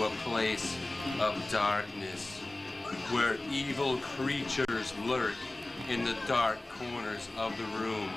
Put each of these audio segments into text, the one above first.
into a place of darkness where evil creatures lurk in the dark corners of the room,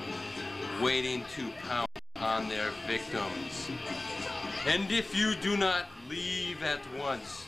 waiting to pounce on their victims. And if you do not leave at once,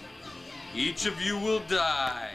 each of you will die,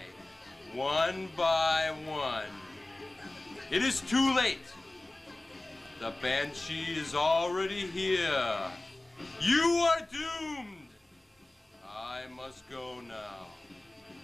one by one. It is too late. The Banshee is already here. You are doomed. I must go now.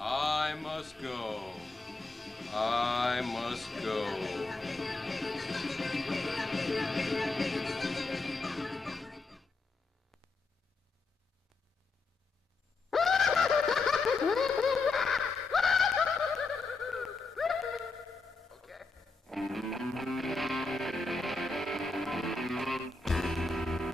I must go. I must go.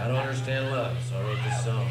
I don't understand love, so I wrote this song.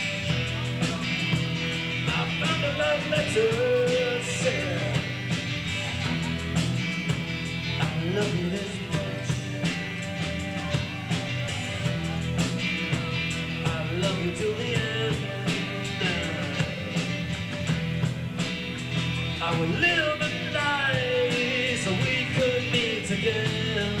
I would live and die so we could meet again.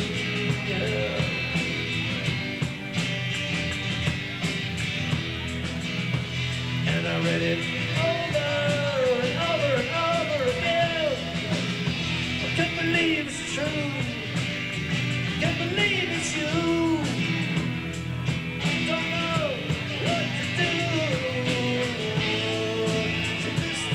Yeah.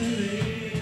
mystery.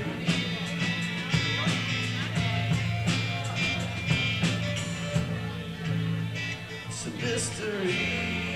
It's a mystery.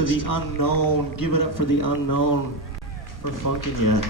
To the unknown, give it up for the unknown for funking yet.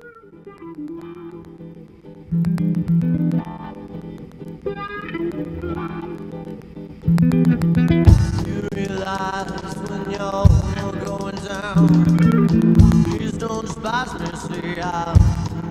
You realize when you're going down, please don't despise me, see I'm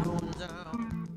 going down.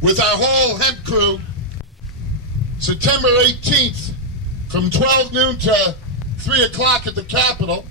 With our whole hemp crew, September 18th, from 12 noon to 3 o'clock at the Capitol.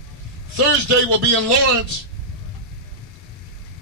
Thursday will be in Lawrence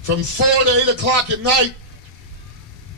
from 4 to 8 o'clock at night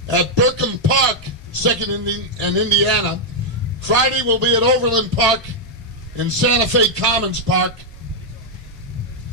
at Burkham Park, 2nd and Indiana. Friday will be at Overland Park in Santa Fe Commons Park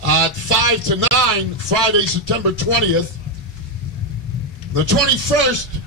at 5 to 9, Friday, September 20th. The 21st,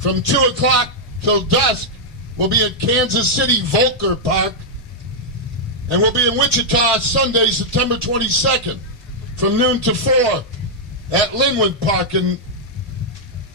from 2 o'clock till dusk, will be at Kansas City Volker Park, and we'll be in Wichita Sunday, September 22nd, from noon to 4 at Linwood Park. And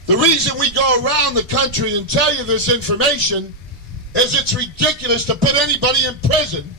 the reason we go around the country and tell you this information is it's ridiculous to put anybody in prison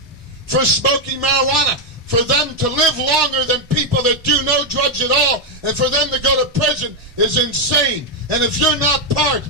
for smoking marijuana. For them to live longer than people that do no drugs at all, and for them to go to prison is insane. And if you're not part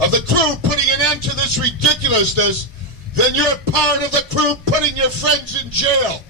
of the crew putting an end to this ridiculousness, then you're part of the crew putting your friends in jail.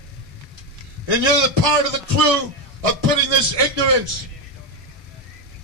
And you're the part of the crew of putting this ignorance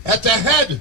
at the head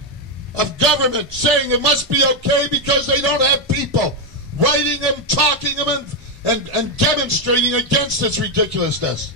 of government, saying it must be okay because they don't have people writing them, talking them, and demonstrating against this ridiculousness.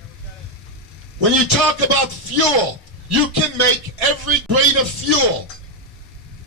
When you talk about fuel, you can make every grade of fuel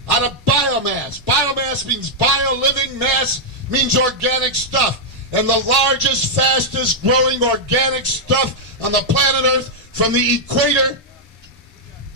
out of biomass. Biomass means bio-living, mass means organic stuff. And the largest, fastest growing organic stuff on the planet Earth, from the equator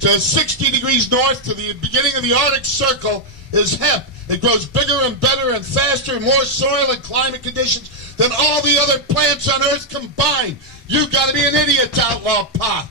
to 60 degrees north to the beginning of the Arctic Circle, is hemp. It grows bigger and better and faster, more soil and climate conditions than all the other plants on Earth combined. You've got to be an idiot to outlaw pot.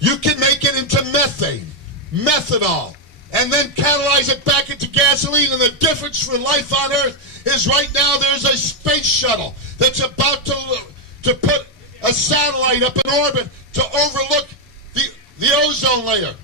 You can make it into methane, methanol, and then catalyze it back into gasoline. And the difference for life on Earth is right now there's a space shuttle that's about to put a satellite up in orbit to overlook the ozone layer.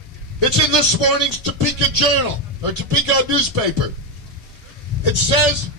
It's in this morning's Topeka Journal, or Topeka newspaper. It says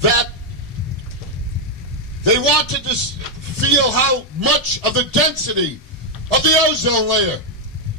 that they wanted to feel how much of the density of the ozone layer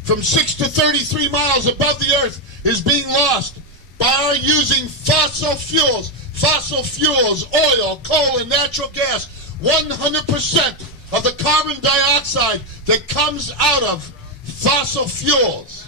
from 6 to 33 miles above the Earth is being lost by our using fossil fuels. Fossil fuels, oil, coal, and natural gas. 100% of the carbon dioxide that comes out of fossil fuels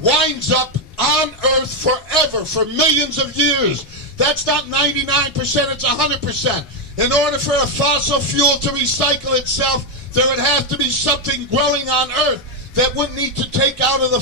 winds up on Earth forever, for millions of years. That's not 99%, it's 100%. In order for a fossil fuel to recycle itself, there would have to be something growing on Earth that wouldn't need to take out of the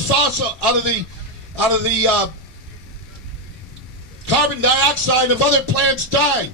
carbon dioxide of other plants dying.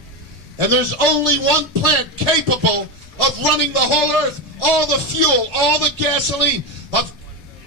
And there's only one plant capable of running the whole Earth. All the fuel, all the gasoline, of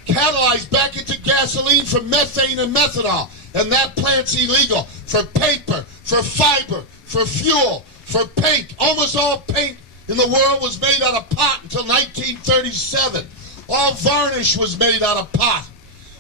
catalyzed back into gasoline from methane and methanol. And that plant's illegal for paper, for fiber, for fuel, for paint. Almost all paint in the world was made out of pot until 1937. All varnish was made out of pot.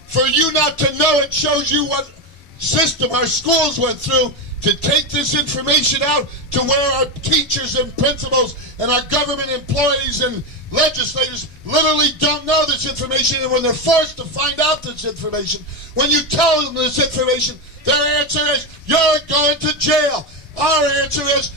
For you not to know, it shows you what system our schools went through to take this information out to where our teachers and principals and our government employees and legislators literally don't know this information. And when they're forced to find out this information, when you tell them this information, their answer is, you're going to jail. Our answer is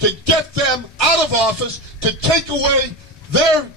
to get them out of office, to take away their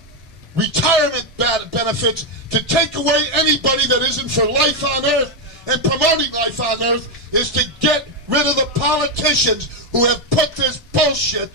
retirement benefits, to take away anybody that isn't for life on Earth. And promoting life on Earth is to get rid of the politicians who have put this bullshit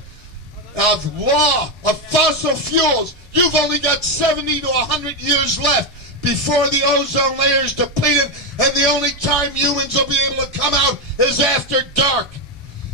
of law, of fossil fuels. You've only got 70 to 100 years left before the ozone layer is depleted, and the only time humans will be able to come out is after dark.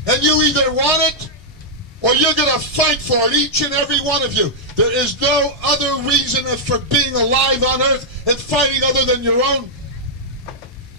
And you either want it or you're going to fight for it, each and every one of you. There is no other reason for being alive on Earth and fighting other than your own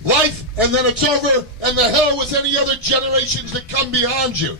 life, and then it's over, and the hell with any other generations that come behind you.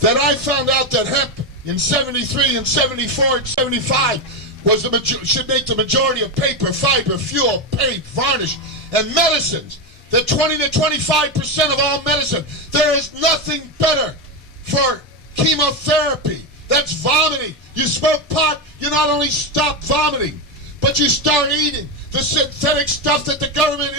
that I found out that hemp in 73 and 74 and 75 was should make the majority of paper, fiber, fuel, paint, varnish, and medicines. That 20 to 25% of all medicine. There is nothing better for chemotherapy. That's vomiting. You smoke pot, you not only stop vomiting, but you start eating. The synthetic stuff that the government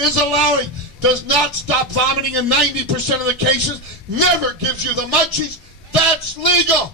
is allowing does not stop vomiting in 90% of the cases, never gives you the munchies. That's legal.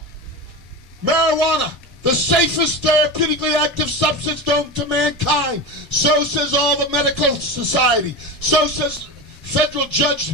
Marijuana, the safest therapeutically active substance known to mankind. So says all the medical society. So says federal judge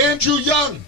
Andrew Young.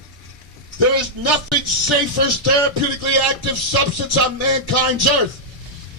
There is nothing safer therapeutically active substance on mankind's earth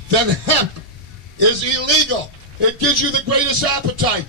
than hemp. Is illegal. It gives you the greatest appetite.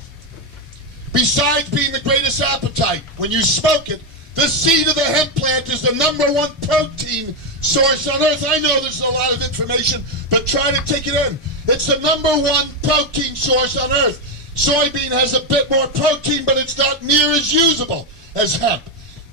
Besides being the greatest appetite, when you smoke it, the seed of the hemp plant is the #1 protein source on earth. I know there's a lot of information, but try to take it in. It's the #1 protein source on earth. Soybean has a bit more protein, but it's not near as usable as hemp.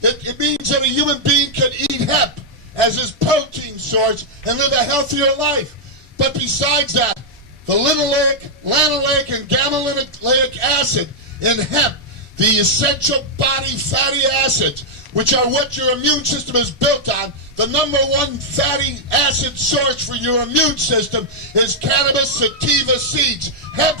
It means that a human being can eat hemp as his protein source and live a healthier life. But besides that, the linoleic, lanoleic, and gamma-linoleic acid in hemp, the essential body fatty acids, which are what your immune system is built on, the #1 fatty acid source for your immune system is cannabis sativa seeds, hemp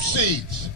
seeds.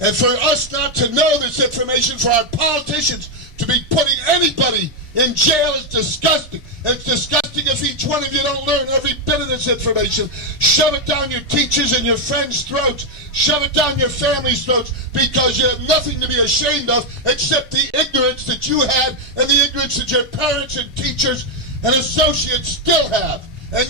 And for us not to know this information, for our politicians to be putting anybody in jail is disgusting. And it's disgusting if each one of you don't learn every bit of this information. Shove it down your teachers' and your friends' throats. Shove it down your family's throats, because you have nothing to be ashamed of except the ignorance that you had and the ignorance that your parents and teachers and associates still have. And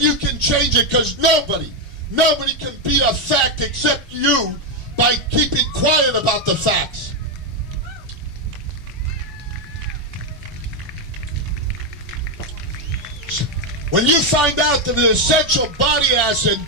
you can change it, because nobody can beat a fact except you by keeping quiet about the facts. When you find out that an essential body acid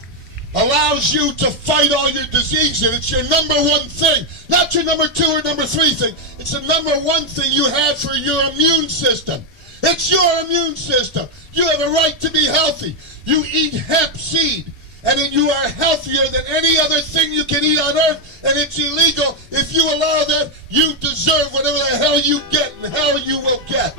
allows you to fight all your diseases, and it's your #1 thing, not your #2 or #3 thing, it's the #1 thing you have for your immune system. It's your immune system. You have a right to be healthy. You eat hemp seed, and then you are healthier than any other thing you can eat on earth, and it's illegal. If you allow that, you deserve whatever the hell you get, and hell you will get.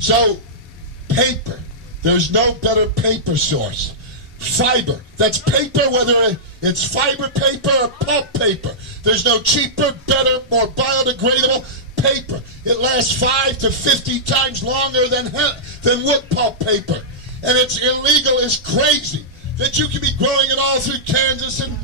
So, paper. There's no better paper source. Fiber. That's paper, whether it's fiber paper or pulp paper. There's no cheaper, better, more biodegradable paper. It lasts 5 to 50 times longer than wood pulp paper. And it's illegal. It's crazy that you can be growing it all through Kansas and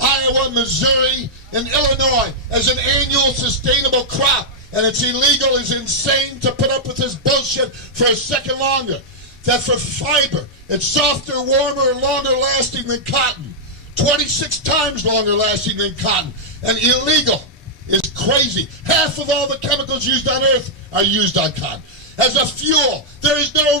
Iowa, Missouri, and Illinois as an annual sustainable crop. And it's illegal, it's insane to put up with this bullshit for a second longer. That for fiber, it's softer, warmer, and longer lasting than cotton. 26 times longer lasting than cotton. And illegal is crazy. Half of all the chemicals used on earth are used on cotton. As a fuel, there is no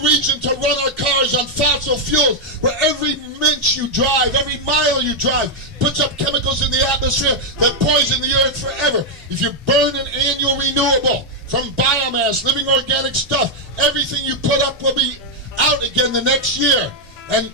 reason to run our cars on fossil fuels, where every inch you drive, every mile you drive, puts up chemicals in the atmosphere that poison the earth forever. If you burn an annual renewable from biomass, living organic stuff, everything you put up will be out again the next year. And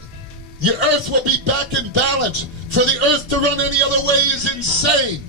your earth will be back in balance. For the earth to run any other way is insane.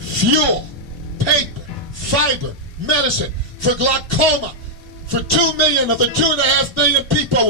Fuel, paper, fiber, medicine. For glaucoma, for 2 million of the 2.5 million people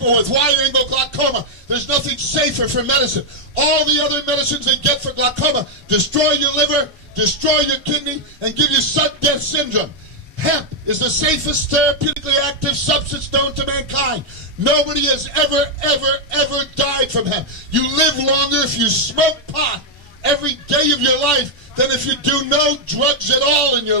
with wide-angle glaucoma, there's nothing safer for medicine. All the other medicines they get for glaucoma destroy your liver, destroy your kidney, and give you sudden death syndrome. Hemp is the safest therapeutically active substance known to mankind. Nobody has ever died from hemp. You live longer if you smoke pot every day of your life than if you do no drugs at all in your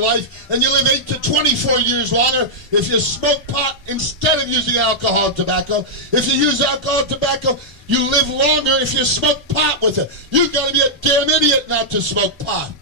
life, and you live 8 to 24 years longer if you smoke pot instead of using alcohol and tobacco. If you use alcohol and tobacco, you live longer if you smoke pot with it. You've got to be a damn idiot not to smoke pot.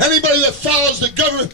Anybody that follows the government,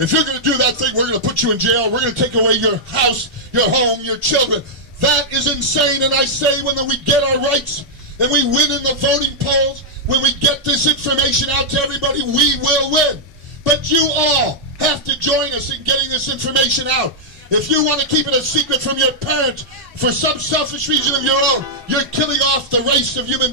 if you're going to do that thing, we're going to put you in jail, we're going to take away your house, your home, your children. That is insane, and I say when we get our rights and we win in the voting polls, when we get this information out to everybody, we will win. But you all have to join us in getting this information out. If you want to keep it a secret from your parents for some selfish reason of your own, you're killing off the race of human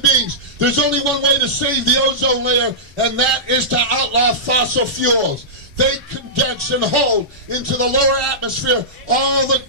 beings. There's only one way to save the ozone layer, and that is to outlaw fossil fuels. They condense and hold into the lower atmosphere all the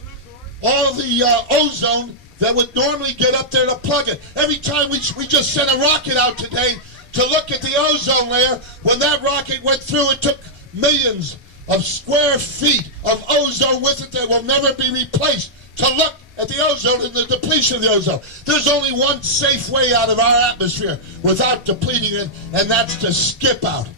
ozone that would normally get up there to plug it. Every time we just sent a rocket out today to look at the ozone layer, when that rocket went through, it took millions of square feet of ozone with it that will never be replaced to look at the ozone and the depletion of the ozone. There's only one safe way out of our atmosphere without depleting it, and that's to skip out.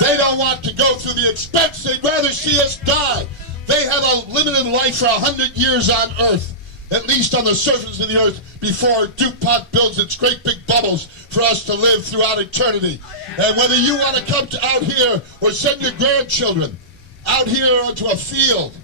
They don't want to go through the expense. They'd rather see us die. They have a limited life for 100 years on Earth, at least on the surface of the Earth, before DuPont builds its great big bubbles for us to live throughout eternity. And whether you want to come out here or send your grandchildren out here onto a field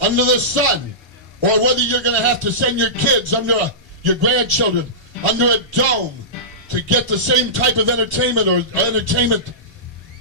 under the sun, or whether you're going to have to send your kids your grandchildren under a dome to get the same type of entertainment or entertainment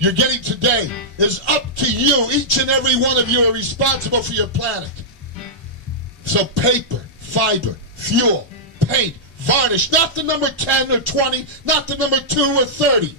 you're getting today, is up to you. Each and every one of you are responsible for your planet. So paper, fiber, fuel, paint, varnish, not the number 10 or 20, not the number 2 or 30.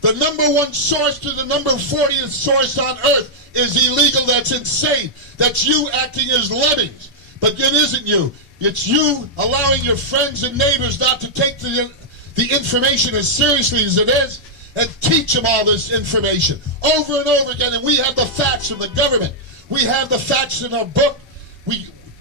The number 1 source to the number 40th source on Earth is illegal. That's insane. That's you acting as lemmings. But it isn't you. It's you allowing your friends and neighbors not to take the information as seriously as it is, and teach them all this information over and over again. And we have the facts from the government. We have the facts in our book,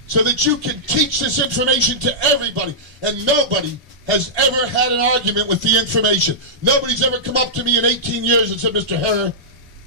so that you can teach this information to everybody. And nobody has ever had an argument with the information. Nobody's ever come up to me in 18 years and said, Mr. Herr,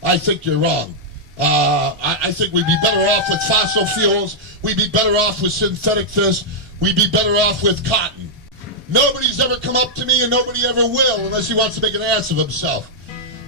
I think you're wrong. I think we'd be better off with fossil fuels. We'd be better off with synthetic this. We'd be better off with cotton. Nobody's ever come up to me, and nobody ever will, unless he wants to make an ass of himself.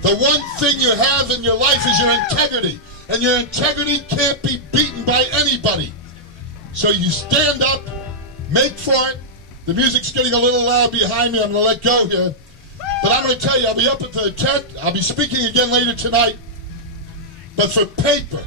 The one thing you have in your life is your integrity, and your integrity can't be beaten by anybody. So you stand up, make for it. The music's getting a little loud behind me. I'm going to let go here. But I'm going to tell you, I'll be up at the tent. I'll be speaking again later tonight. But for paper,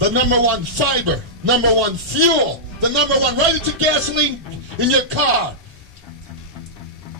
the number 1 fiber, number 1 fuel, the number 1, right into gasoline in your car.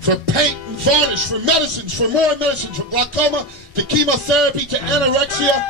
For paint and varnish, for medicines, for more medicines, from glaucoma to chemotherapy to anorexia.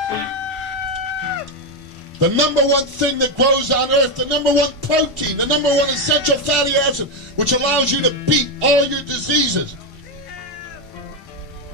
The number 1 thing that grows on Earth, the number 1 protein, the number 1 essential fatty acid, which allows you to beat all your diseases,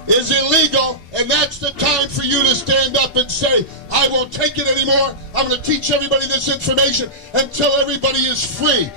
is illegal, and that's the time for you to stand up and say, I won't take it anymore. I'm going to teach everybody this information until everybody is free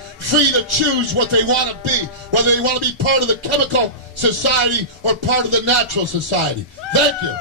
to choose what they want to be, whether they want to be part of the chemical society or part of the natural society. Thank you.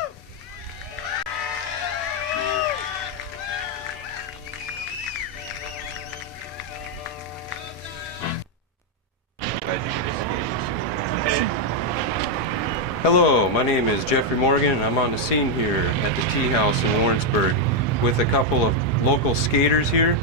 Hello, my name is Jeffrey Morgan, and I'm on the scene here at the Tea House in Warrensburg with a couple of local skaters here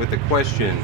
with the question,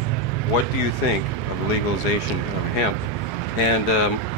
what do you think of the legalization of hemp? And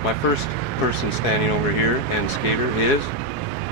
my first person standing over here and skater is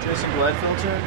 Jason Gladfilter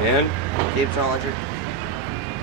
and Gabe Trollinger.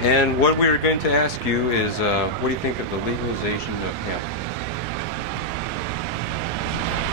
And what we were going to ask you is, what do you think of the legalization of hemp?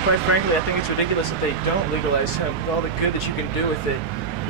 Quite frankly, I think it's ridiculous that they don't legalize hemp with all the good that you can do with it.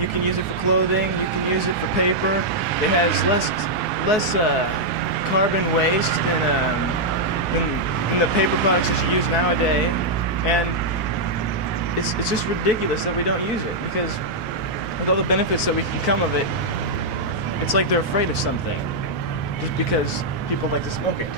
You can use it for clothing, you can use it for paper. It has less carbon waste than the paper products that you use nowadays. And it's just ridiculous that we don't use it, because with all the benefits that we can come of it, it's like they're afraid of something just because people like to smoke it.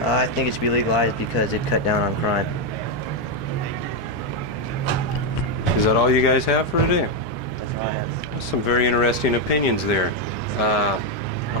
I think it should be legalized because it cut down on crime. Is that all you guys have for today? That's all I have. Some very interesting opinions there. I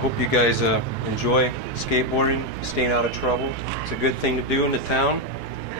hope you guys enjoy skateboarding, staying out of trouble. It's a good thing to do in the town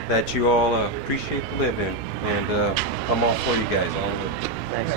that you all appreciate to live in. And I'm all for you guys. All of it. Thanks.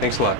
Thanks a lot.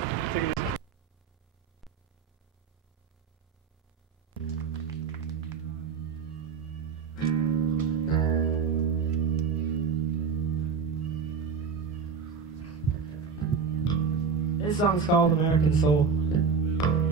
This song's called American Soul.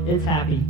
It's happy.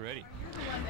Ready.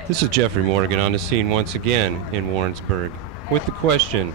This is Jeffrey Morgan on the scene once again in Warrensburg with the question,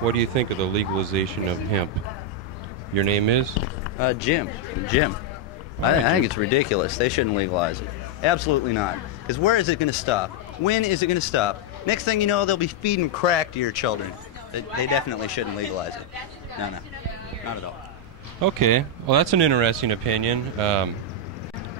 what do you think of the legalization of hemp? Your name is? Jim. I think it's ridiculous. They shouldn't legalize it. Absolutely not. Because where is it going to stop? When is it going to stop? Next thing you know, they'll be feeding crack to your children. They definitely shouldn't legalize it. No, not at all. Okay, well that's an interesting opinion.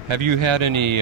Have you had any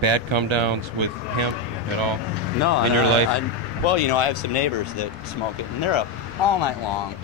bad come-downs with hemp at all? No, in your life? Well, you know, I have some neighbors that smoke it, and they're up all night long,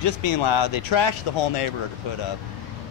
just being loud. They trash the whole neighborhood to put up,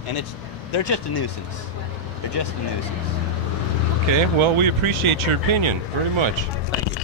and they're just a nuisance. They're just a nuisance. Okay, well we appreciate your opinion very much. Thank you.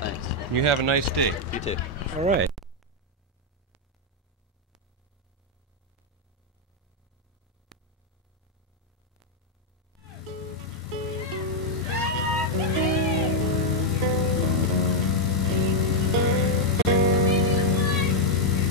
Thanks. You have a nice day. You too. All right.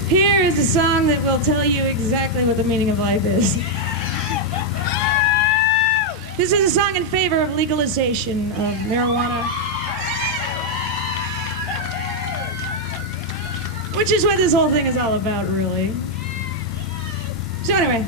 Here is a song that will tell you exactly what the meaning of life is. This is a song in favor of legalization of marijuana, which is what this whole thing is all about, really. So anyway,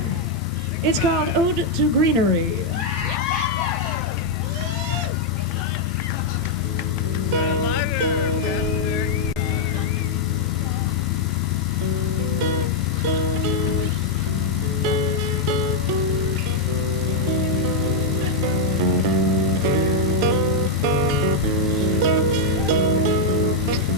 it's called Ode to Greenery.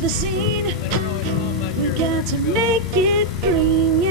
The scene, we got to make it green, yeah.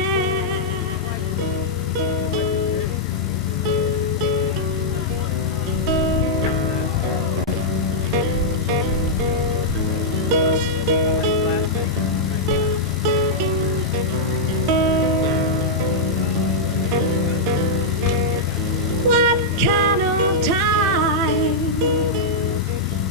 What kind of time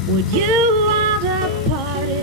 would you want a party?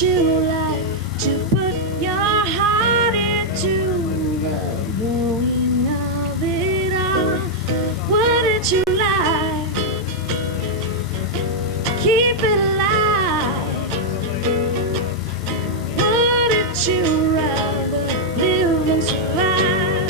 You like to put your heart into the blowing of it all? Wouldn't you like to keep it alive? Wouldn't you rather live and survive?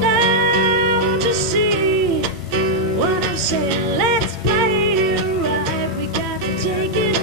Now won't you see what I'm saying? Let's play it right. We got to take it.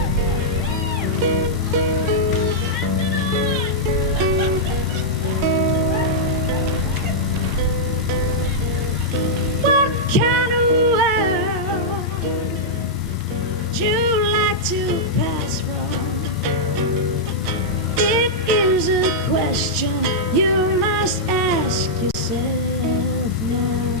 You must ask yourself now.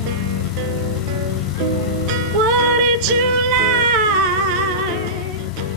Wouldn't you like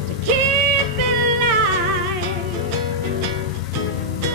to keep it alive?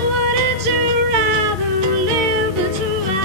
Wouldn't you rather live and survive?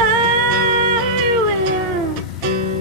Are you willing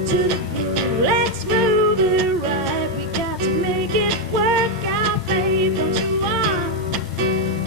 to the blue? Let's move it right. We got to make it work out, babe. Don't you want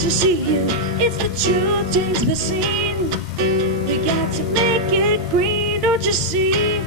to see you? It's the truth, change the scene. We got to make it green, don't you see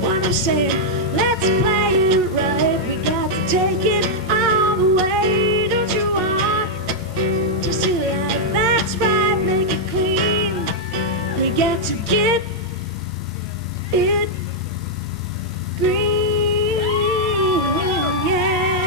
what I'm saying? Let's play it right. We got to take it all the way. it green, yeah.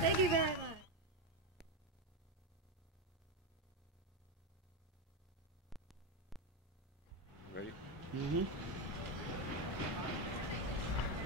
Thank you very much. Ready?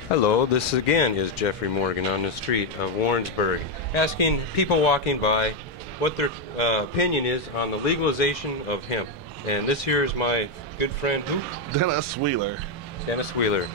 Hello, this again is Jeffrey Morgan on the street of Warrensburg, asking people walking by what their opinion is on the legalization of hemp. And this here is my good friend, who? Dennis Wheeler. Dennis Wheeler.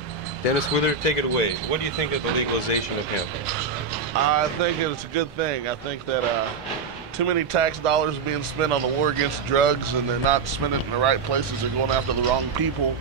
Dennis Wheeler, take it away. What do you think of the legalization of hemp? I think it's a good thing. I think that too many tax dollars are being spent on the war against drugs, and they're not spending it in the right places. They're going after the wrong people.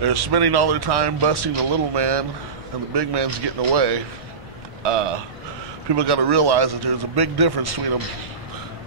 They're spending all their time busting the little man, and the big man's getting away. People got to realize that there's a big difference between them.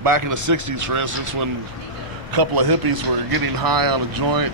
Back in the 60s, for instance, when a couple of hippies were getting high on a joint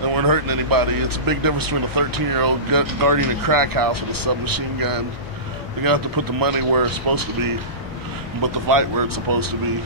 and weren't hurting anybody, it's a big difference between a 13-year-old guarding a crack house with a submachine gun. They got to put the money where it's supposed to be, but the fight where it's supposed to be.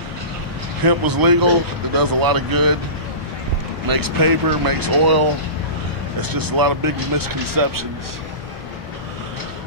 Hemp was legal. It does a lot of good. Makes paper, makes oil. It's just a lot of big misconceptions,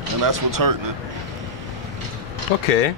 and that's what's hurting it. Okay.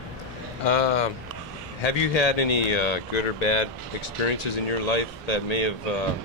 Have you had any good or bad experiences in your life that may have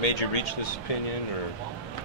made you reach this opinion? Or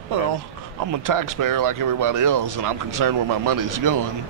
Well, I'm a taxpayer like everybody else, and I'm concerned where my money's going,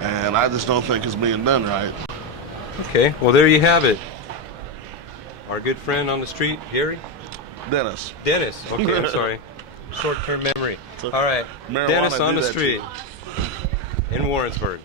and I just don't think it's being done right. Okay, well there you have it. Our good friend on the street, Gary? Dennis. Dennis, okay, I'm sorry. Short-term memory. Okay. All right, Marijuana Dennis on do the that street in Warrensburg.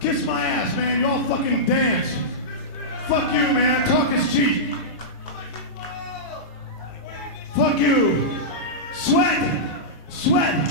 Kiss my ass, man. You all fucking dance. Fuck you, man. Talk is cheap. Fuck you. Sweat. Sweat.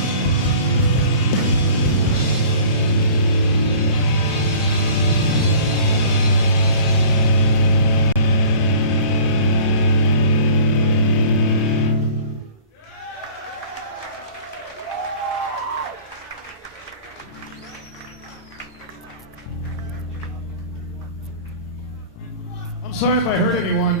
sorry if I hurt anyone.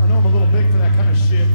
I know I'm a little big for that kind of shit.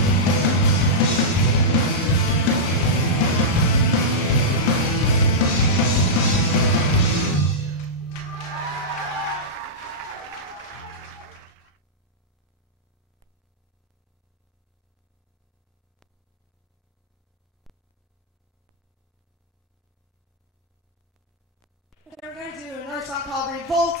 called Revolt.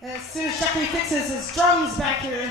And as soon as Jeffo fixes his drums back here,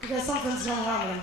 because something's going on with him.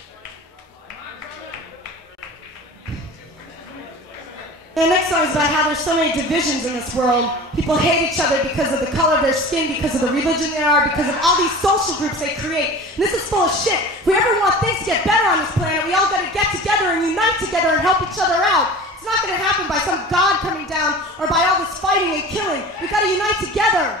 The next song is about how there's so many divisions in this world. People hate each other because of the color of their skin, because of the religion they are, because of all these social groups they create. And this is full of shit. If we ever want things to get better on this planet, we all gotta get together and unite together and help each other out. It's not gonna happen by some god coming down or by all this fighting and killing. We gotta unite together.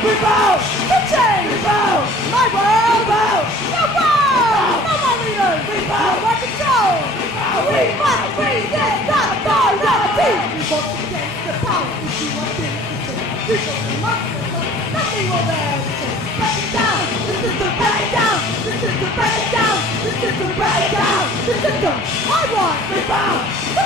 Revolt! The change! Revolt! My world! Revolt! No world! No more leaders! Revolt! More control! Revolt! We must free this authority! Revolt against the power that you want things to change. Revolt amongst us, nothing will ever change. Break it down! The system break it down! The system break it down! The system break it down! The system! I want revolt! The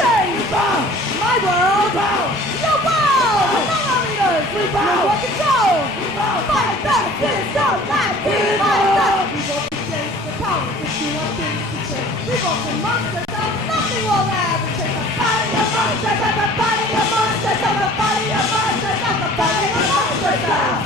change! Revolt! My world! Revolt! No world! No more leaders! Revolt! More control! Fight the system like revolt! Revolt against the power that you want things to change. Revolt amongst ourselves, nothing will ever change. The body amongst us, the body amongst us, the body amongst us, the body amongst ourselves.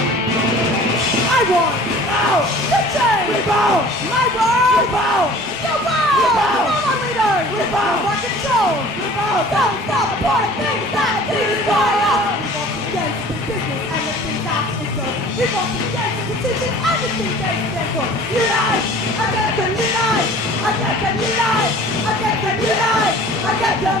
I want revolt! The change! Revolt! My world! Revolt! Your world! Revolt! No more leaders! Revolt! More control! Revolt! Don't stop supporting things that destroy us! Revolt against the business and the things that destroy. Revolt against the teaching and the things they stand for. Unite! Against them! Unite! Against them! Unite! Against them! Unite! Against them!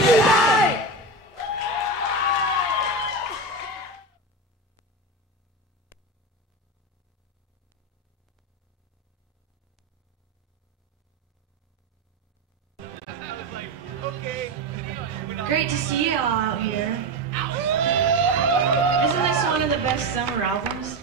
Unite! Great to see you all out here. Isn't this one of the best summer albums?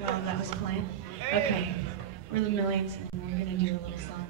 Well, that was planned. Okay, we're the Millions, and we're gonna do a little song.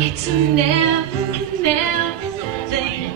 It's a never, never thing.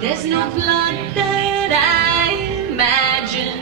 There's no blood that I imagine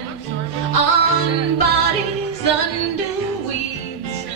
on bodies under weeds.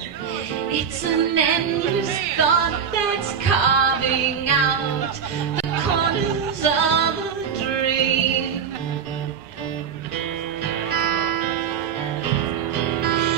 It's an endless thought that's carving out the corners of a dream.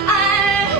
I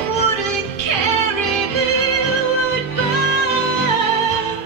wouldn't care if it would burn.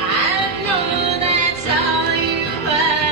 I know that's all you had.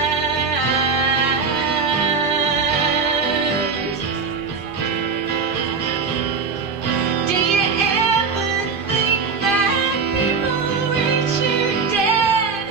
Do you ever think that people wish you dead,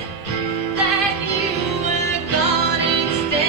that you were gone instead?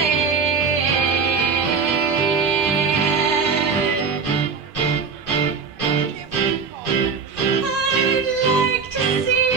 I'd like to see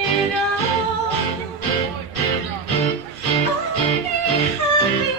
it all. I'll be happy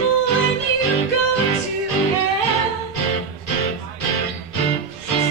when you go to hell.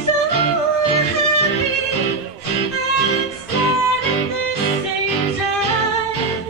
So happy and sad at the same time.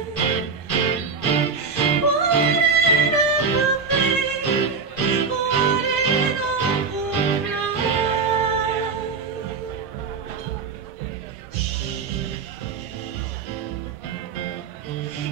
What an awful thing, what an awful night.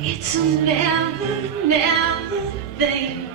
It's a never, never thing.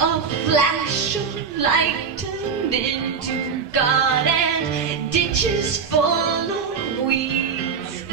A flash of light turned into God and ditches full of weeds.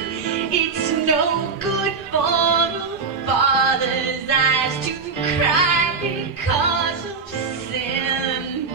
It's no good for a father's eyes to cry because of sin.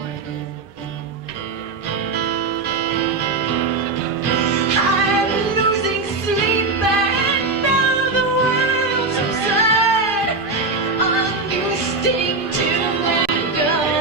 I'm losing sleep and now the world's absurd. A new sting to endure.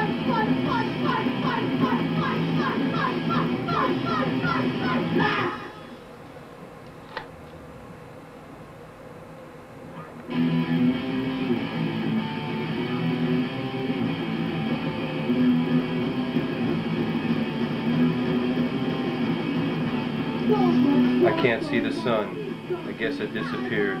I can't see the sun. I guess it disappeared.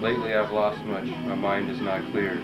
Lately I've lost much. My mind is not clear.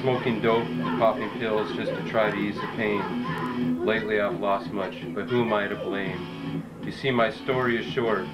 Smoking dope and popping pills just to try to ease the pain. Lately I've lost much, but who am I to blame? You see, my story is short,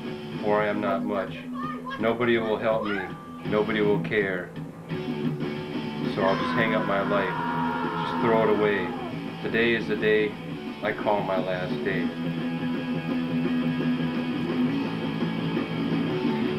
for I am not much. Nobody will help me. Nobody will care. So I'll just hang up my life. Just throw it away. Today is the day I call my last day.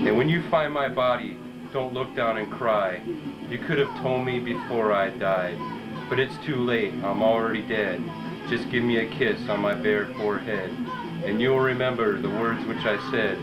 And when you find my body, don't look down and cry. You could have told me before I died. But it's too late, I'm already dead. Just give me a kiss on my bare forehead. And you'll remember the words which I said.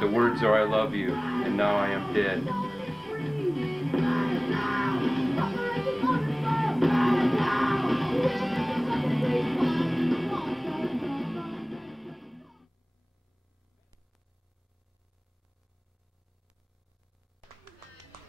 The words are I love you, and now I am dead.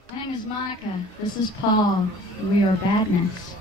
My name is Monica. This is Paul. We are Badness.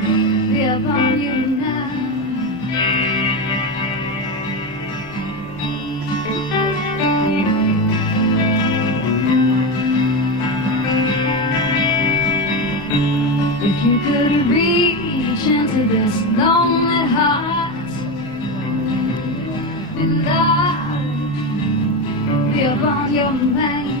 your mind.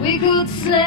We could slip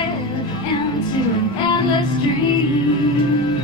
into an endless dream.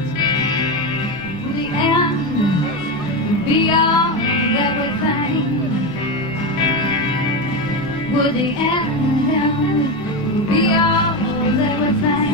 The end would be all that we think. Would the end be all that we think?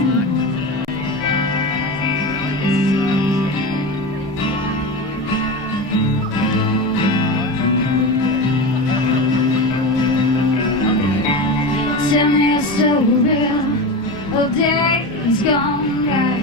Tell me a story of days gone by,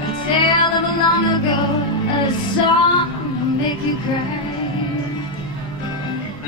a tale of a long ago, a song to make you cry, a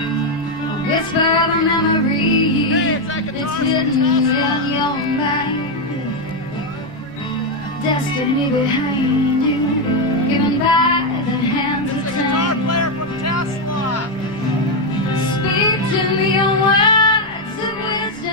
whisper of a memory that's hidden in your mind, destiny behind you, given by the hands of time. Speak to me your words of wisdom.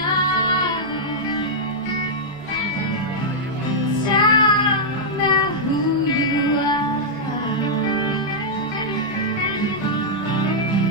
Tell me who you are.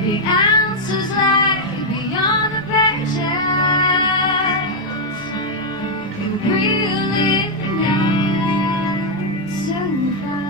The answers lie beyond the pages. You really not so far.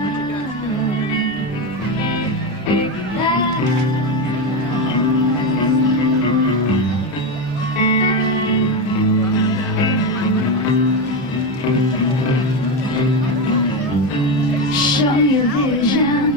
Show me a vision,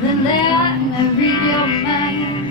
then let me read your mind.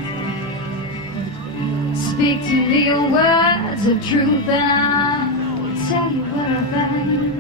Speak to me your words of truth, and I'll tell you what I find.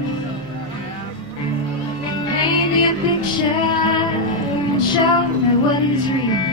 Paint me a picture and show me what is real.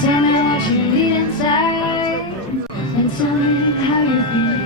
Tell me what you need inside, and tell me how you feel.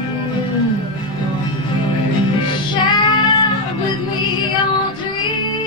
Share with me your dreams.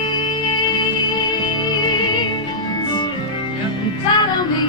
Follow me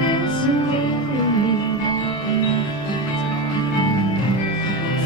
this way.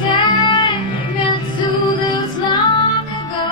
Take me to this long ago.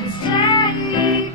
Just take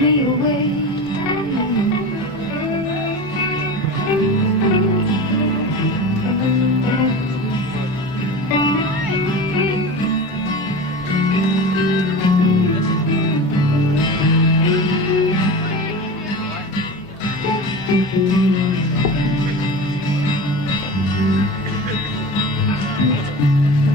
me away.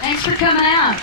Thanks for coming out.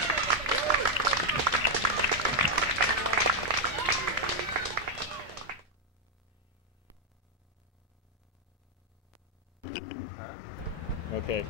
Okay.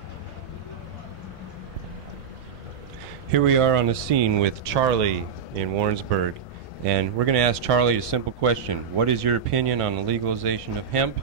Here we are on the scene with Charlie in Warrensburg, and we're going to ask Charlie a simple question. What is your opinion on the legalization of hemp,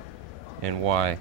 and why?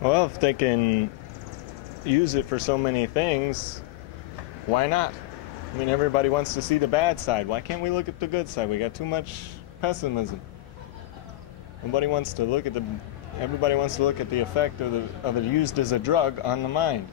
Well, if they can use it for so many things, why not? I mean, everybody wants to see the bad side. Why can't we look at the good side? We got too much pessimism. Nobody wants to look at the everybody wants to look at the effect of it used as a drug on the mind.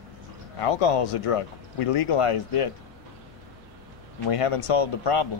Alcohol is a drug. We legalized it. And we haven't solved the problem.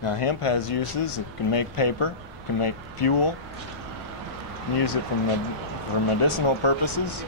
Now, hemp has uses. It can make paper, it can make fuel, you can use it for medicinal purposes.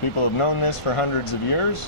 People have known this for hundreds of years.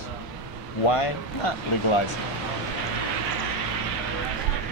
Why not legalize it?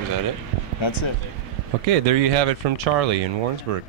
Is that it? That's it. Okay, there you have it from Charlie in Warrensburg.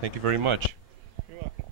Thank you very much. You're welcome.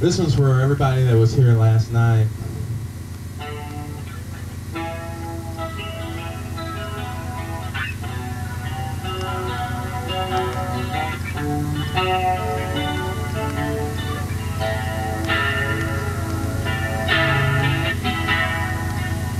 This one's for everybody that was here last night.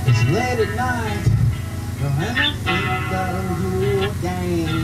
It's late at night, and I think of you again.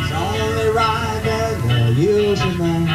It's only right that you should know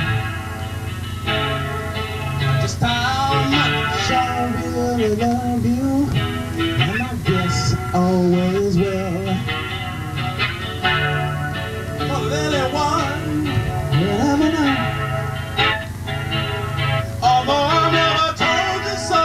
just how much I really love you, and I guess always will. Well, anyone will ever know. Although I never told you so.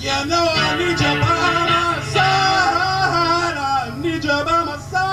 You know I need you by my side. I need you by my side.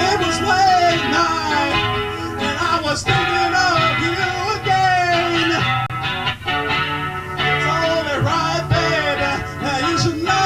It was late night, and I was thinking of you again. It's only right, baby, that you should know.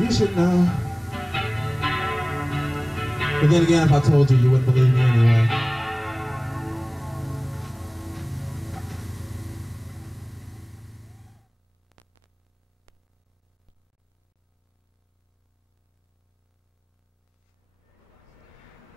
You should know. But then again, if I told you, you wouldn't believe me anyway.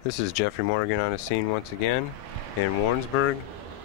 This is Jeffrey Morgan on SCeNe once again in Warrensburg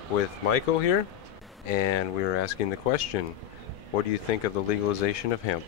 with Michael here, and we are asking the question, what do you think of the legalization of hemp?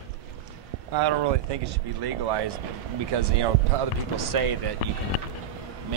I don't really think it should be legalized because, you know, other people say that you can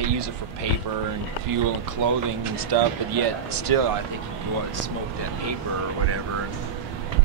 use it for paper and fuel and clothing and stuff, but yet still I think you can go out and smoke that paper or whatever.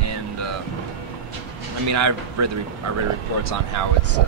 And I mean, I read reports on how it's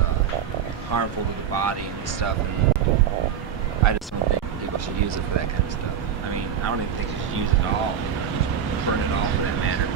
harmful to the body and stuff, and I just don't think people should use it for that kind of stuff. I mean, I don't even think you should use it at all. Just burn it all for that matter.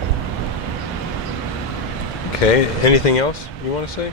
Okay, anything else you want to say?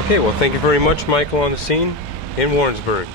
Okay, well, thank you very much, Michael, on the scene in Warrensburg.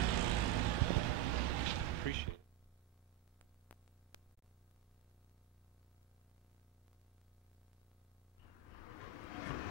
Appreciate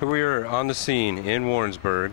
it. We are on the scene in Warrensburg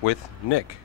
with Nick.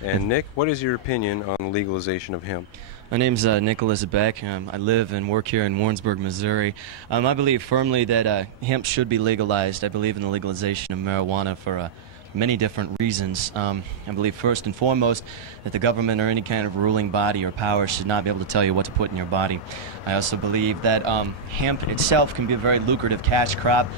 And Nick, what is your opinion on the legalization of hemp? My name's Nicholas Beck. I live and work here in Warrensburg, Missouri. I believe firmly that hemp should be legalized. I believe in the legalization of marijuana for many different reasons. I believe first and foremost that the government or any kind of ruling body or power should not be able to tell you what to put in your body. I also believe that hemp itself can be a very lucrative cash crop,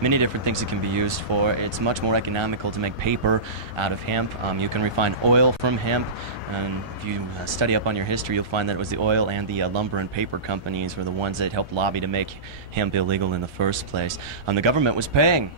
many different things it can be used for. It's much more economical to make paper out of hemp. You can refine oil from hemp, and if you study up on your history, you'll find that it was the oil and the lumber and paper companies were the ones that helped lobby to make hemp illegal in the first place. The government was paying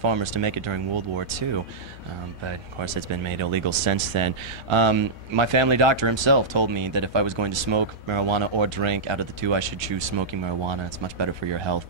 farmers to make it during World War II, but of course it's been made illegal since then. My family doctor himself told me that if I was going to smoke marijuana or drink, out of the two I should choose smoking marijuana. It's much better for your health.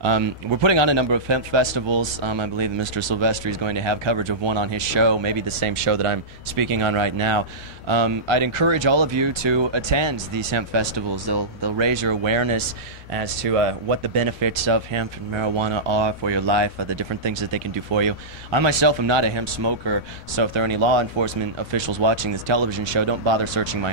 We're putting on a number of hemp festivals. I believe that Mr. Silvestri is going to have coverage of one on his show, maybe the same show that I'm speaking on right now. I'd encourage all of you to attend these hemp festivals. They'll raise your awareness as to what the benefits of hemp and marijuana are for your life, the different things that they can do for you. I myself am not a hemp smoker, so if there are any law enforcement officials watching this television show, don't bother searching my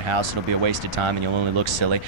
house. It'll be a waste of time and you'll only look silly.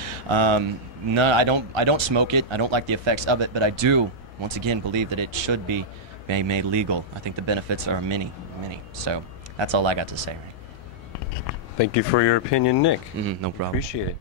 No, I don't smoke it. I don't like the effects of it, but I do once again, believe that it should be made legal. I think the benefits are many, many. So that's all I got to say. Thank you for your opinion, Nick. No problem. Appreciate it.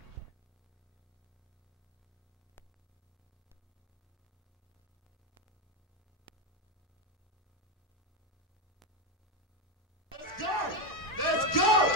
Let's go!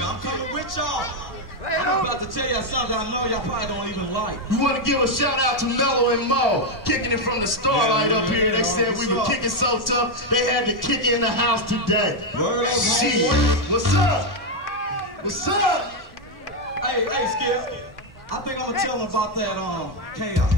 I'm coming with y'all. I'm about to tell y'all something I know y'all probably don't even like. We want to give a shout out to Mello and Mo, kicking it from the Starlight up here. They said we were kicking so tough, they had to kick it in the house today. Shit. What's up? What's up? Hey, Skip. I think I'm gonna tell them about that chaos.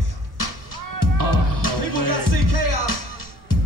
People got to see chaos.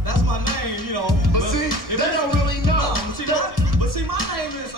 That's my name, you know. But see, they don't really know. But see, my name is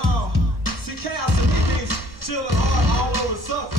see, chaos to me means chilling hard all over something.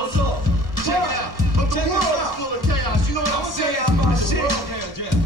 What's up? Check it out. But the world is full of chaos. You know what I'm saying?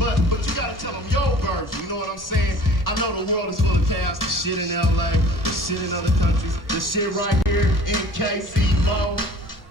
But you gotta tell them your version. You know what I'm saying? I know the world is full of chaos. The shit in LA, the shit in other countries, the shit right here in KC Mo.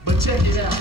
But check it out.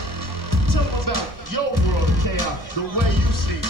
Tell them about your world of chaos, the way you see it.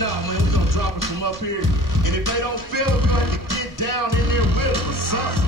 Nah, man, we're gonna drop it from up here. And if they don't feel it, we're gonna have to get down in there with it or something.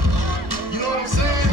You know what I'm saying?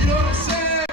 You know what I'm saying?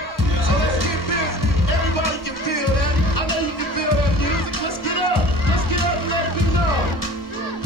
So let's get busy. Everybody can feel that. I know you can feel that music. Let's get up. Let's get up and let me know.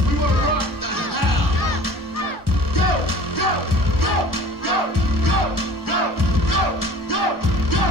We wanna rock. Go, go, go, go, go, go, go, go, go.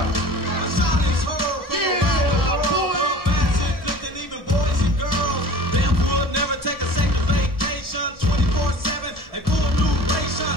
Take a second vacation, 24/7, and cool new nation.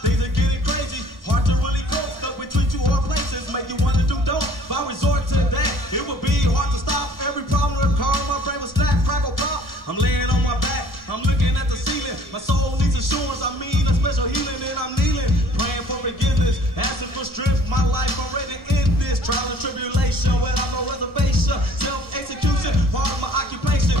this. Asking for strength, my life already in this. Trial and tribulation, without no reservation. Self-execution, part of my occupation.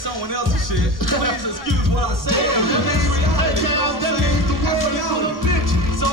Someone else's shit. Please excuse what I say. That means the world is full of bitches. So,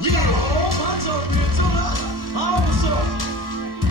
yeah, a whole bunch of bitches. All what's up?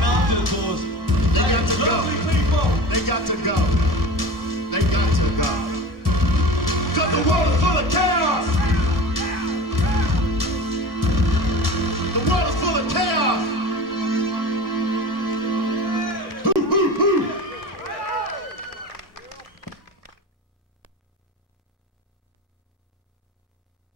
Nah, I'm just bullshit. They got to go. People. They got to go. They got to go. Cause the world is full of chaos. The world is full of chaos.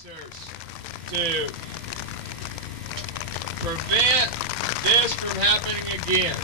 to prevent this from happening again.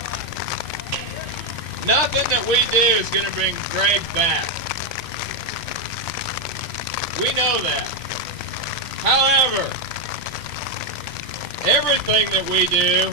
Nothing that we do is going to bring Greg back. We know that. However, everything that we do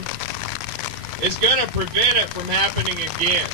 is going to prevent it from happening again.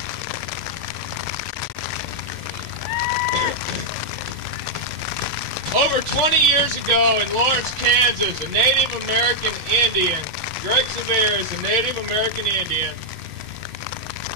Over 20 years ago in Lawrence, Kansas, a Native American Indian, Greg Severe is a Native American Indian.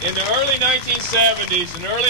In the early 1970s, an early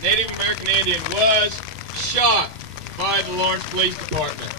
Native American Indian was shot by the Lawrence Police Department.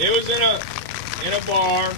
It was in a bar.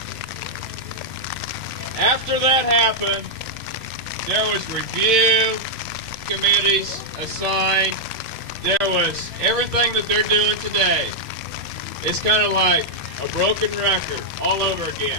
After that happened, there was review committees assigned. There was everything that they're doing today. It's kind of like a broken record all over again.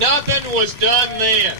Nothing was done then.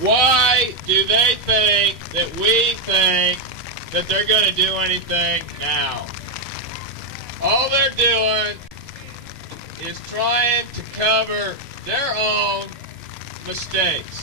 Why do they think that we think that they're going to do anything now? All they're doing is trying to cover their own mistakes.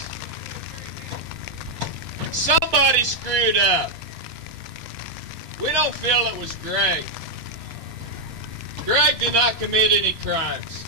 Somebody screwed up. We don't feel it was Greg. Greg did not commit any crimes.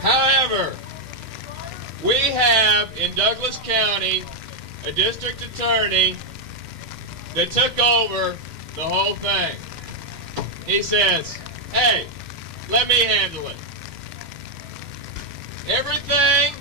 However, we have in Douglas County a district attorney that took over the whole thing. He says, hey, let me handle it. Everything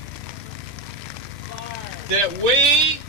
that we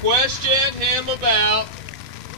questioned him about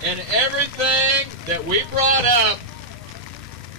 and everything that we brought up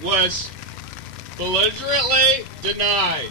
was belligerently denied.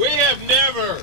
We have never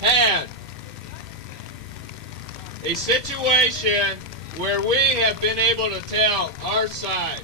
had a situation where we have been able to tell our side.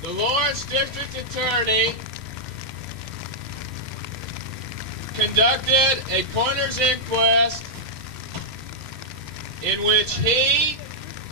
The Lawrence District Attorney conducted a coroner's inquest in which he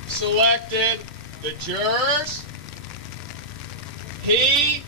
selected the jurors, he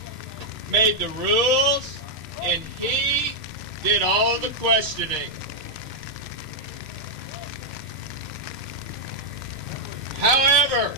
made the rules, and he did all of the questioning. However,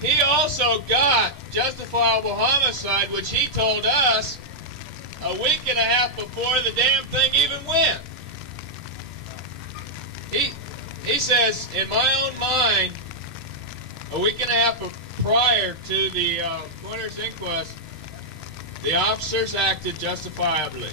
he also got justifiable homicide, which he told us a week and a half before the damn thing even went. He says, in my own mind, a week and a half prior to the coroner's inquest, the officers acted justifiably.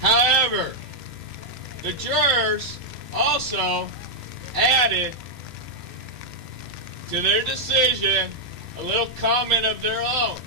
However, the jurors also added to their decision a little comment of their own,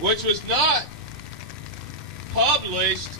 which was not published,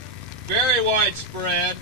very widespread.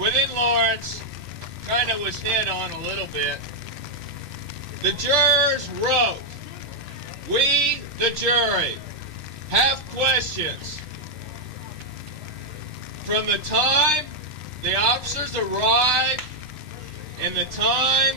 Within Lawrence, kind of was hit on a little bit. The jurors wrote, "We, the jury, have questions. From the time the officers arrived and the time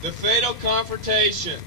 the fatal confrontation.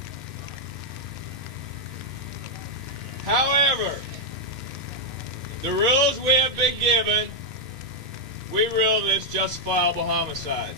However, the rules we have been given, we rule this justifiable homicide."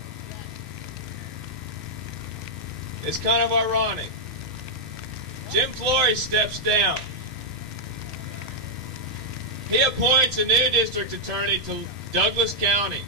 It's kind of ironic. Jim Flory steps down. He appoints a new district attorney to Douglas County.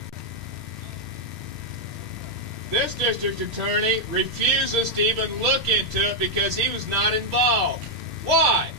This district attorney refuses to even look into it because he was not involved. Why?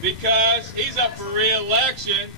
Because he's up for re-election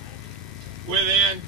within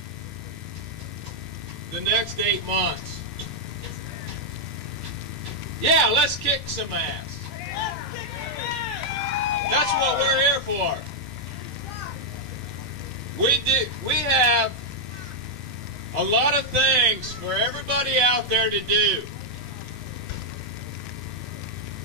the next 8 months. Yeah, let's kick some ass. That's what we're here for. We have a lot of things for everybody out there to do.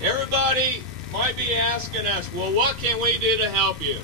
Everybody might be asking us, well, what can we do to help you?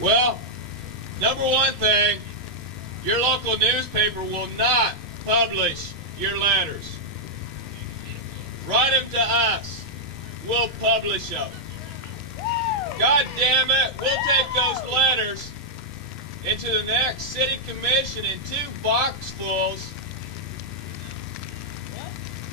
Well, number one thing, your local newspaper will not publish your letters. Write them to us. We'll publish them. God damn it, we'll take those letters into the next city commission in 2 boxfuls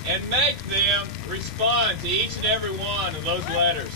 and make them respond to each and every one of those letters.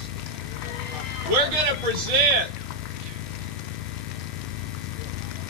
We're going to present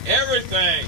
everything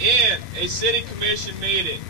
in a city commission meeting.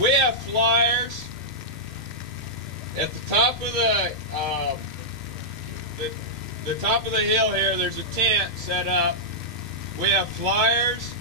We have flyers at the top of the top of the hill here. There's a tent set up. We have flyers.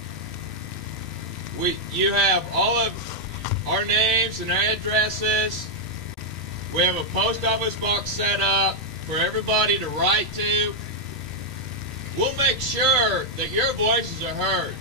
You have all of our names and our addresses. We have a post office box set up for everybody to write to. We'll make sure that your voices are heard.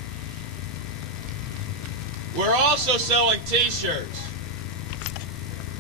We're also selling t-shirts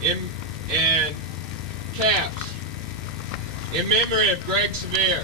and caps in memory of Greg Sevier.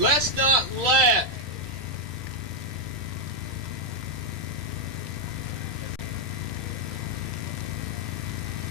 Let's not let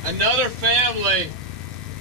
another family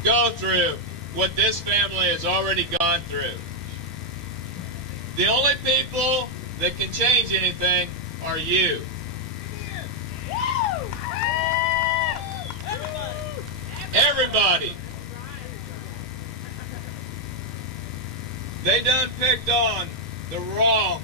go through what this family has already gone through. The only people that can change anything are you. Everybody. They done picked on the wrong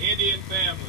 Indian family.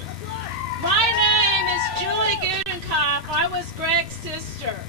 My name is Julie Gudenkopf. I was Greg's sister.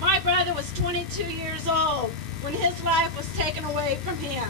My brother was 22 years old when his life was taken away from him.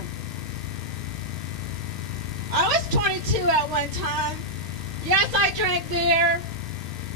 I was 22 at one time. Yes, I drank beer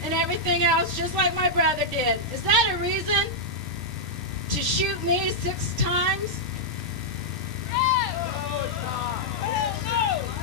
and everything else just like my brother did. Is that a reason to shoot me 6 times?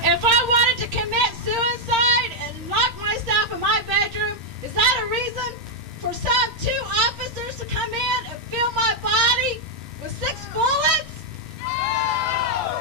If I wanted to commit suicide and lock myself in my bedroom, is that a reason for some 2 officers to come in and fill my body with 6 bullets?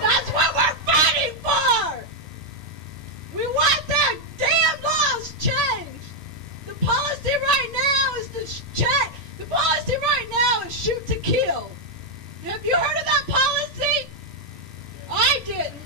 That's what we're fighting for! We want their damn laws changed! The policy right now is to check. The policy right now is shoot to kill. Have you heard of that policy? I didn't.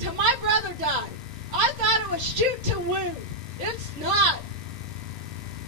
Till my brother died. I thought it was shoot to wound. It's not.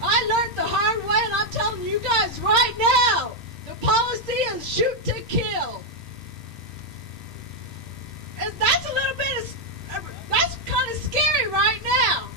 I learned the hard way, and I'm telling you guys right now, the policy is shoot to kill. And that's a little bit of, that's kind of scary right now.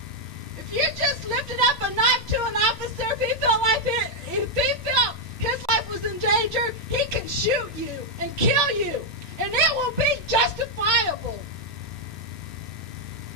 If you just lifted up a knife to an officer, if he felt his life was in danger, he can shoot you and kill you, and it will be justifiable.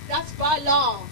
That's by law.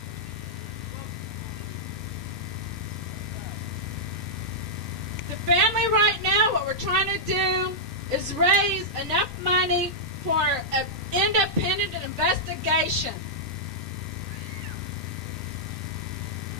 The family right now, what we're trying to do is raise enough money for an independent investigation.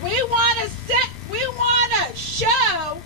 We want to show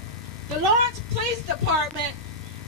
the Lawrence Police Department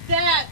that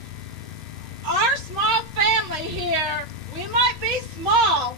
our small family here, we might be small,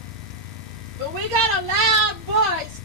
but we got a loud voice.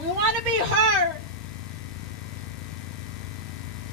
We want to be heard.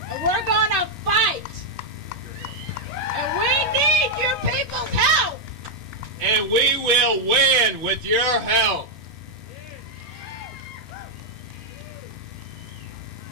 And we're going to fight. And we need your people's help. And we will win with your help.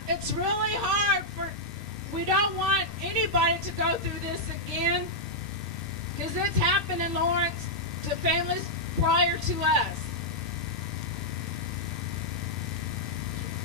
It's really hard we don't want anybody to go through this again, because it's happened in Lawrence to families prior to us.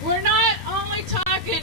We're not only talking,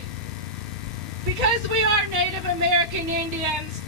because we are Native American Indians,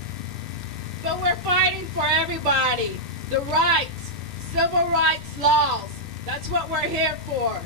but we're fighting for everybody. The rights, civil rights laws. That's what we're here for.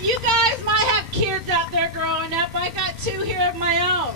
You guys might have kids out there growing up. I got 2 here of my own.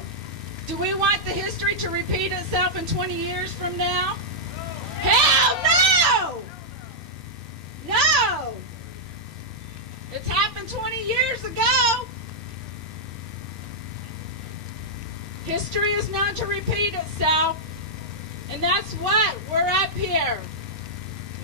Do we want the history to repeat itself in 20 years from now? Hell History is known to repeat itself, and that's what we're up here.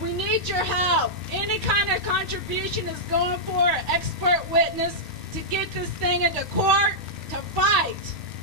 We need your help. Any kind of contribution is going for an expert witness to get this thing into court, to fight.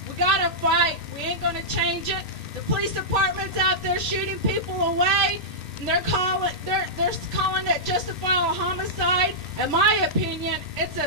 We gotta fight. We ain't gonna change it. The police department's out there shooting people away, and they're calling it justifiable homicide. In my opinion, it's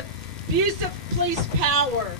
abuse of police power.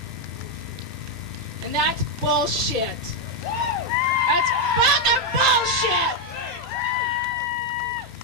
And that's bullshit. That's fucking bullshit.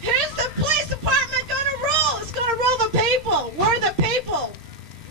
Who's the police department gonna rule? It's gonna rule the people. We're the people.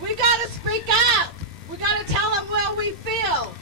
We gotta speak up. We gotta tell them how we feel.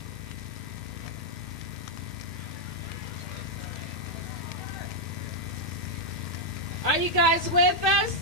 Are you guys with us?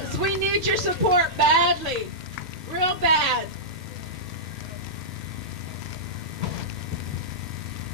Because we need your support badly. Real bad.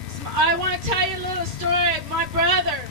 So I want to tell you a little story of my brother.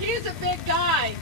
He's a big guy.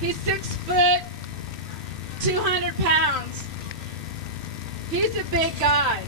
He's 6 foot, 200 pounds. He's a big guy.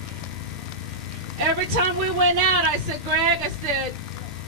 Every time we went out, I said, Greg, I said,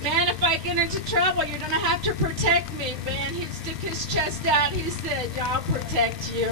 man, if I get into trouble, you're going to have to protect me. Man, he'd stick his chest out. He said, yeah, I'll protect you.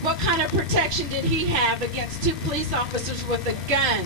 What kind of protection did he have against 2 police officers with a gun?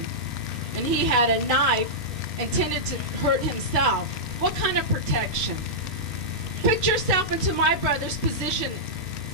And he had a knife intended to hurt himself. What kind of protection? Put yourself into my brother's position.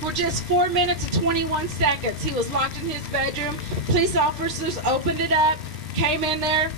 For just 4 minutes and 21 seconds, he was locked in his bedroom. Police officers opened it up, came in there.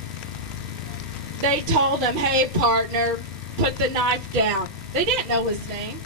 They told him, hey, partner, put the knife down. They didn't know his name.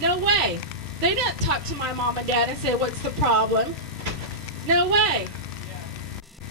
No way. They didn't talk to my mom and dad and say, what's the problem? No way.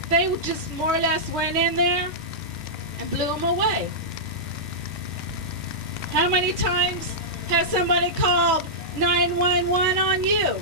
They just more or less went in there and blew him away. How many times has somebody called 911 on you?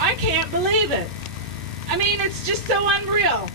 I can't believe it. I mean, it's just so unreal.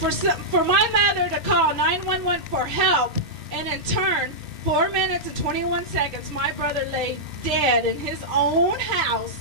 For my mother to call 911 for help, and in turn, 4 minutes and 21 seconds, my brother lay dead in his own house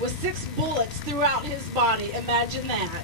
with 6 bullets throughout his body. Imagine that.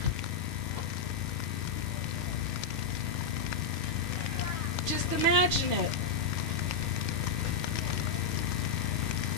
Just imagine it.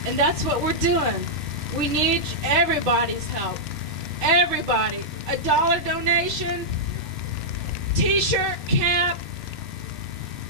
And that's what we're doing. We need everybody's help. Everybody. A $1 donation, t-shirt, cap.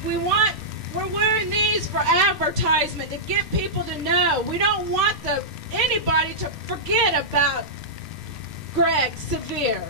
We're wearing these for advertisement, to get people to know. We don't want anybody to forget about Greg Severe.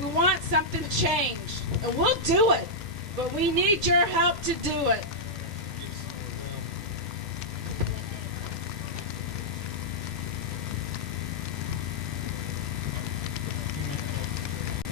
We want something changed, and we'll do it. But we need your help to do it.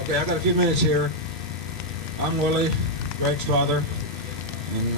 Okay, I've got a few minutes here. I'm Willie, Greg's father, and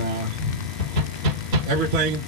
everything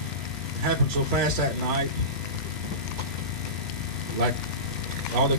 happened so fast that night. Like all the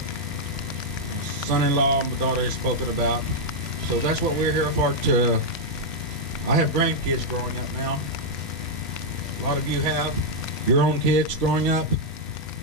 son-in-law and my daughter has spoken about. So that's what we're here for. I have grandkids growing up now. A lot of you have your own kids growing up.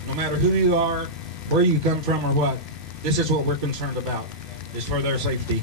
No matter who you are, where you come from or what, this is what we're concerned about. Is for their safety.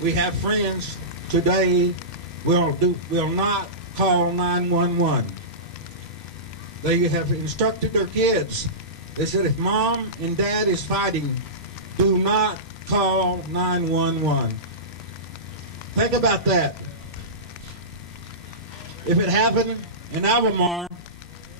We have friends today will not call 911. They have instructed their kids. They said if mom and dad is fighting, do not call 911. Think about that. If it happened in Albemarle,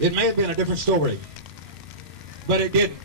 it may have been a different story. But it didn't.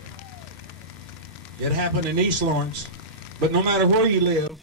It happened in East Lawrence. But no matter where you live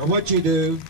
or what you do,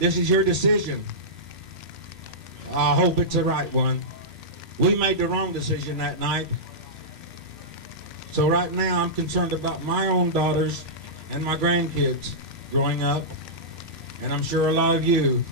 this is your decision. I hope it's the right one. We made the wrong decision that night. So right now I'm concerned about my own daughters and my grandkids growing up. And I'm sure a lot of you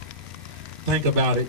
think about it.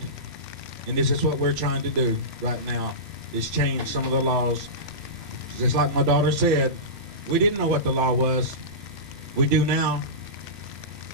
And this is what we're trying to do right now, is change some of the laws. Just like my daughter said, we didn't know what the law was. We do now,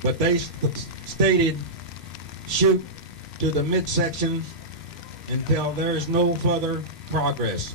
but they stated shoot to the midsection until there is no further progress.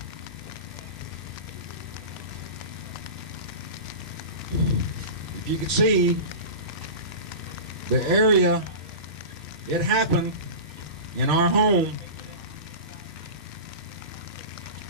If you can see the area it happened in our home,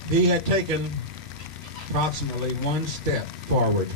he had taken approximately one step forward.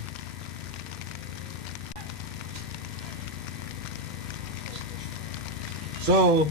So,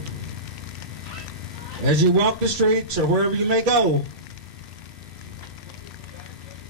as you walk the streets or wherever you may go,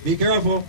be careful.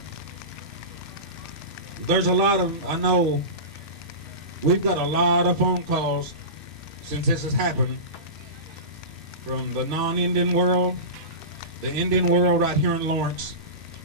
There's a lot of, I know, we've got a lot of phone calls since this has happened from the non-Indian world, the Indian world right here in Lawrence,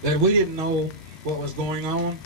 that we didn't know what was going on.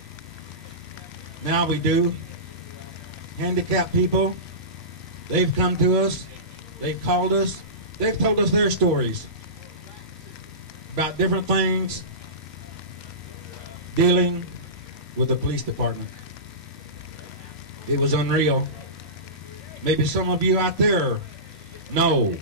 Now we do. Handicapped people, they've come to us, they've called us, they've told us their stories about different things dealing with the police department. It was unreal. Maybe some of you out there know.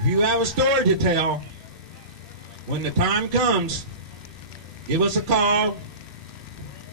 If you have a story to tell, when the time comes, give us a call.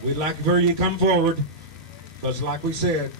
We'd like for you to come forward, because like we said,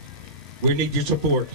we need your support.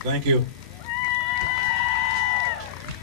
Thank you.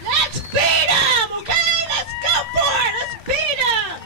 Let's beat him, okay? Let's go for it. Let's beat him.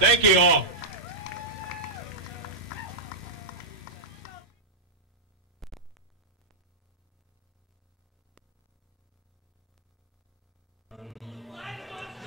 Thank you all.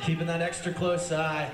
Keeping that extra close eye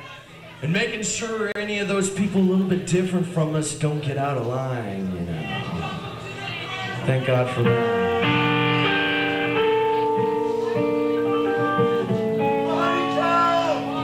and making sure any of those people a little bit different from us don't get out of line, you know. Thank God for that.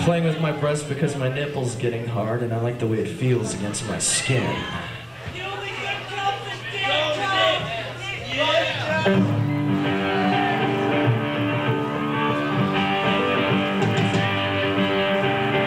Playing with my breast because my nipple's getting hard and I like the way it feels against my skin.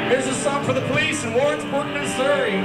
Here's a song for the police in Warrensburg, Missouri.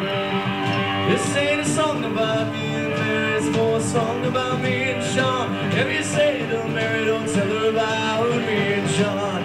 This ain't a song about me and Mary, it's more a song about me and Sean. If you say to Mary, don't tell her about me and Sean.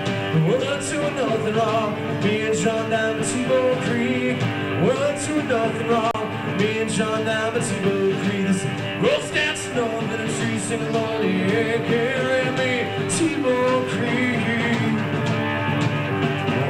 We're up to nothing wrong, me and John down at Tebow Creek. We're up to nothing wrong, me and John down at Tebow Creek. This girl's dancing on the tree, singing Lordy, yeah, carry me, Tebow Creek.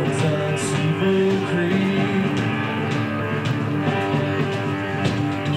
What's on Tebow Creek?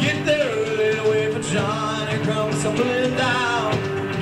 Get there early, wait for John, and come tumbling down.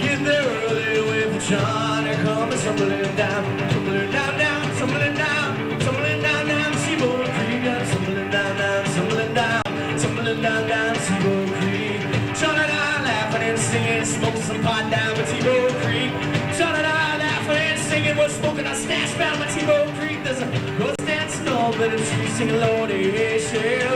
Get there early, wait for John, and come tumbling down. Tumbling down, down, tumbling down, tumbling down, down, Tebow Creek. Tumbling down, down, tumbling down, tumbling down, down, Tebow Creek. John and I laughing and singing, smoking some pot down by Tebow Creek. John and I laughing and singing, we're smoking our stash down by Tebow Creek. There's a ghost dancing over the tree, singing, Lordy, hey, share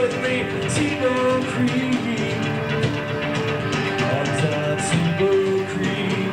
with me, Tebow Creek. Up down Tebow Creek.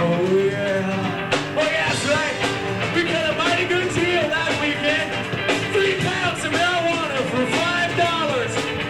Oh yeah, that's right. We got a mighty good deal that weekend. 3 pounds of marijuana for $5.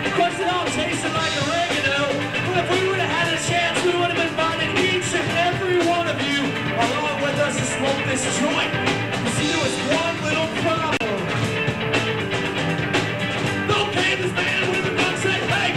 Of course, it all tasted like oregano. But if we would have had a chance, we would have invited each and every one of you along with us to smoke this joint. You see, there was one little problem. No canvas man with a gun said, hey,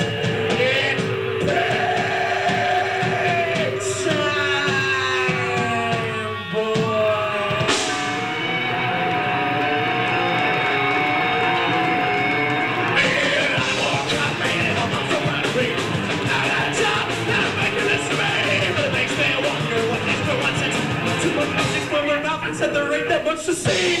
At the rate that much to see.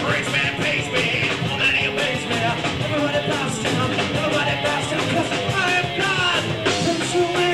Rich man pays me, and he pays me. Everybody bows down, everybody bows down, 'cause I am God. Pray to me,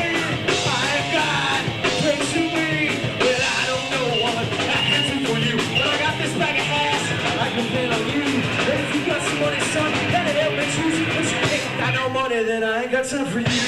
I am God. Pray to me, well I don't know what I can do for you. But I got this bag of ass, I can depend on you. And if you got some money, son, that'll help me choose you. But you ain't got no money, then I ain't got time for you.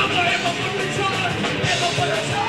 I'm gonna have a fucking charge, have a fucking charge.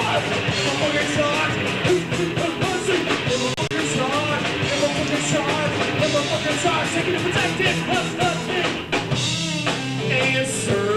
Taking to protect it, what's nothing? Answer,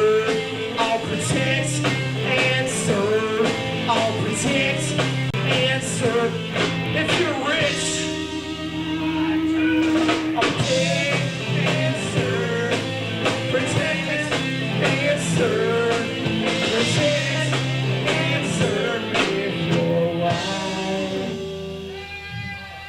I'll protect. Answer, I'll protect. Answer, if you're rich, I'll pay. Answer, protect. Answer, protect. Answer, if you're wild.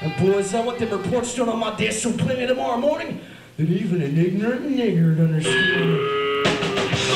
And boys, I want them reports thrown on my desk so plenty tomorrow morning that even an ignorant nigger would understand. I'm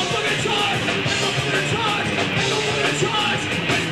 fucking charged! I'm fucking charged! I'm fucking charged! I'm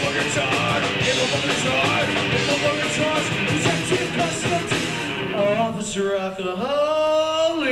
fucking charged! I'm fucking charged! I'm fucking charged! Detective custody! Officer Alcoholic!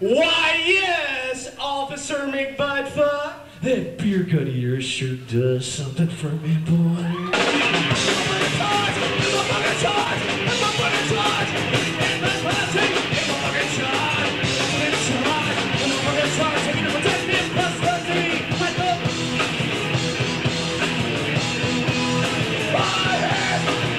Why, yes, Officer McBudfuck! That beer gut eater sure does something for me, boy.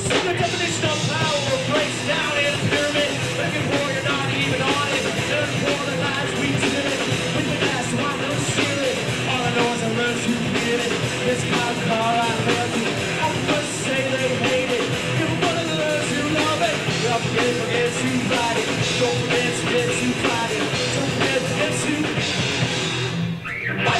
See the definition of power breaks down in a pyramid. Begging for you're not easy.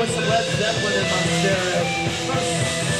put some Led Zeppelin in my stereo.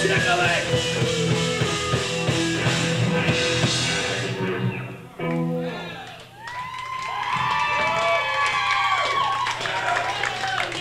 Sick of it!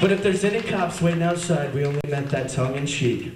But if there's any cops waiting outside, we only meant that tongue in cheek.